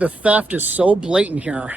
The theft is so blatant here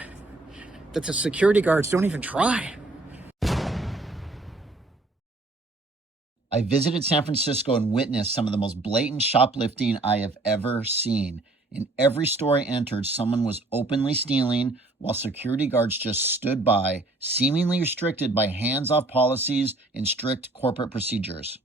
that the security guards don't even try. I visited San Francisco and witnessed some of the most blatant shoplifting I have ever seen. In every store I entered, someone was openly stealing while security guards just stood by, seemingly restricted by hands-off policies and strict corporate procedures.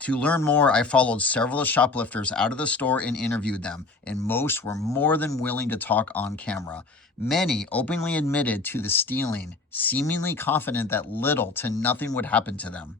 To learn more, I followed several shoplifters out of the store and interviewed them, and most were more than willing to talk on camera. Many openly admitted to the stealing, seemingly confident that little to nothing would happen to them.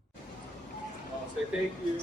Say thank you.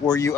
Were you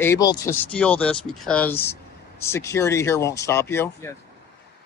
able to steal this because security here won't stop you? Yes.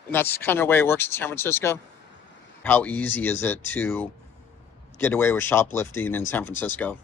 And that's kind of the way it works in San Francisco? How easy is it to get away with shoplifting in San Francisco?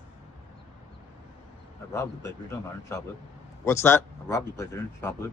I robbed the place. You're talking about shoplift. What's that? I robbed the place. You're shoplift.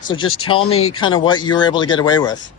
So just tell me kind of what you were able to get away with.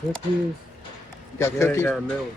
Cookies. You got cookies? Yeah, milk.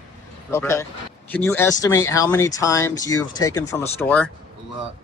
Okay. Can you estimate how many times you've taken from a store? A lot.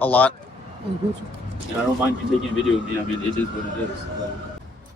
A lot. I don't mind you taking a video of me. I mean, it is what it is.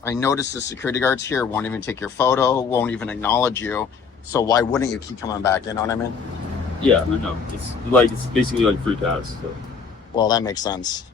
I noticed the security guards here won't even take your photo, won't even acknowledge you. So why wouldn't you keep coming back? You know what I mean? Yeah, I know. It's basically like free pass. So. Well, that makes sense.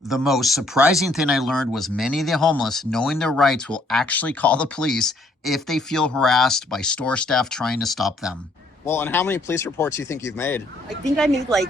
The most surprising thing I learned was many of the homeless, knowing their rights, will actually call the police if they feel harassed by store staff trying to stop them. Well, and how many police reports do you think you've made? I think I made like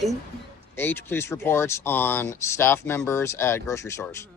8. 8 police reports on staff members at grocery stores.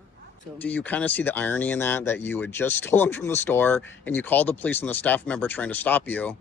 So, Do you kind of see the irony in that you had just stolen from the store and you called the police on the staff member trying to stop you?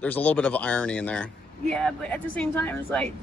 There's a little bit of irony in there. yeah, but at the same time, it's like,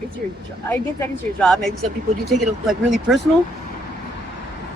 it's your job. I get that it's your job. Maybe some people do take it like really personal.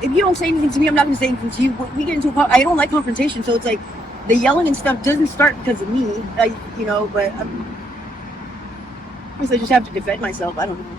If you don't say anything to me, I'm not going to say anything to you. We get into I don't like confrontation, so it's like the yelling and stuff doesn't start because of me, but I guess I just have to defend myself. I don't know.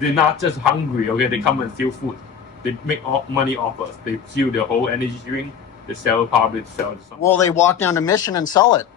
They're not just hungry, okay? They come and steal food. They make money off us. They steal the whole energy drink. They sell probably sell it to someone. Well, they walk down to Mission and sell it.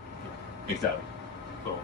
Exactly. So,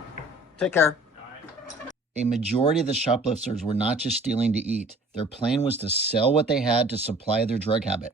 Take care. A majority of the shoplifters were not just stealing to eat. Their plan was to sell what they had to supply their drug habit.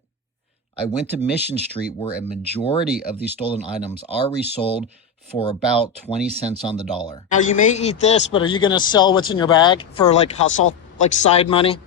I went to Mission Street, where a majority of these stolen items are resold for about 20 cents on the dollar. Now, you may eat this, but are you going to sell what's in your bag for like hustle, like side money?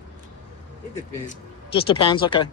It depends. Just depends, okay.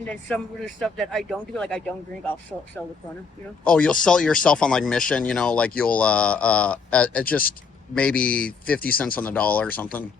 And then some of the stuff that I don't do, like I don't drink, I'll sell the corner, Oh, you'll sell it yourself on like Mission, like you'll at just maybe 50 cents on the dollar or something.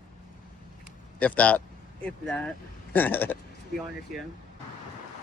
If that. If that, to be honest, yeah.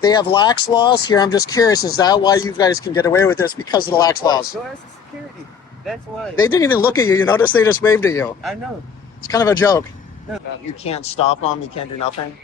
They have lax laws here. I'm just curious, is that why you guys can get away with this, because of the lax laws? Doors of security. That's why. They didn't even look at you. You notice they just waved at you. I know. It's kind of a joke. No. You can't stop them. You can't do nothing.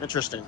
Interesting.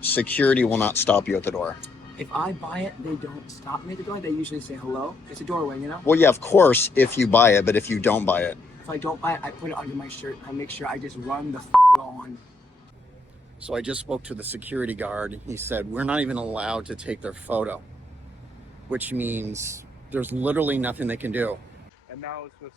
Security will not stop you at the door. If I buy it, they don't stop me at the door. They usually say hello. It's a doorway, Well, yeah, of course, if you buy it, but if you don't buy it. If I don't buy it, I put it under my shirt. I make sure I just run the on. So I just spoke to the security guard. He said, we're not even allowed to take their photo, which means there's literally nothing they can do. And now it's just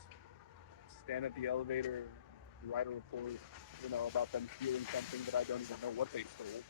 stand at the elevator, write a report, about them stealing something that I don't even know what they stole.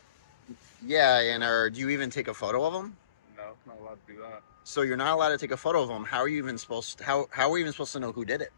Yeah, and do you even take a photo of them? No, not allowed to do that. So you're not allowed to take a photo of them. How are you even supposed to, how are we even supposed to know who did it?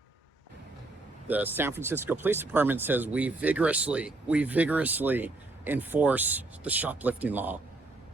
The San Francisco Police Department says we vigorously enforce the shoplifting law.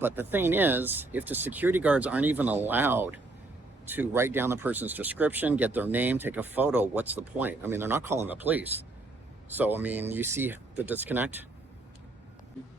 But the thing is, if the security guards aren't even allowed to write down the person's description, get their name, take a photo, what's the point? I mean, they're not calling the police. So, I mean, you see the disconnect?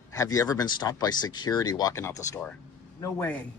Have you ever been stopped by security walking out the store? No way.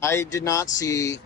I did not see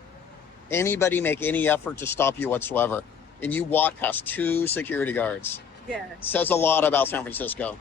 anybody make any effort to stop you whatsoever. And you walk past 2 security guards. Yeah. It says a lot about San Francisco.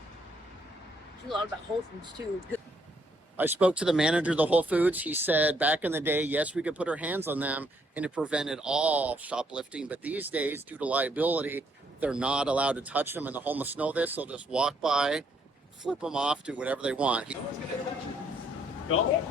It's a lot about Whole Foods too. I spoke to the manager of the Whole Foods. He said back in the day, yes, we could put our hands on them and it prevented all shoplifting. But these days, due to liability, they're not allowed to touch them. And the homeless know this. They'll just walk by, flip them off, do whatever they want. Go.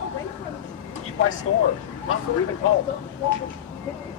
Eat my store. Not for even call.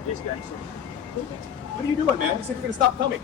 This guy. What are you doing, man? You said you're gonna stop coming.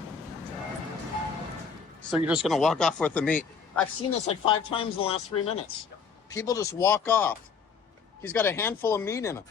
So you're just gonna walk off with the meat? I've seen this like 5 times in the last 3 minutes. People just walk off. He's got a handful of meat in him.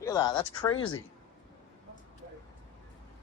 Look at that. That's crazy.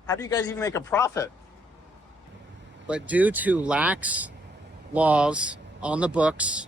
How do you guys even make a profit? But due to lax laws on the books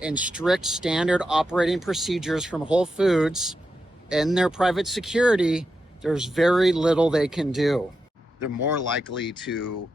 and strict standard operating procedures from Whole Foods and their private security, there's very little they can do. They're more likely to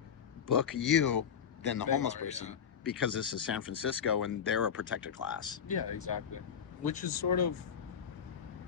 book you than the homeless person because this is San Francisco and they're a protected class. Yeah, exactly. Which is sort of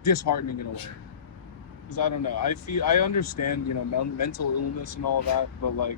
disheartening in a way. Because I don't know. I understand, you know, mental illness and all that, but like,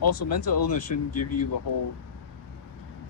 also mental illness shouldn't give you the whole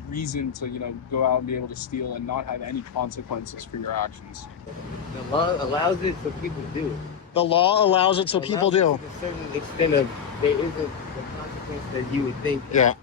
reason to, you know, go out and be able to steal and not have any consequences for your actions. The law allows it, so people do. The law allows it, so people do. To a certain extent of there isn't the consequence that you would think. Yeah.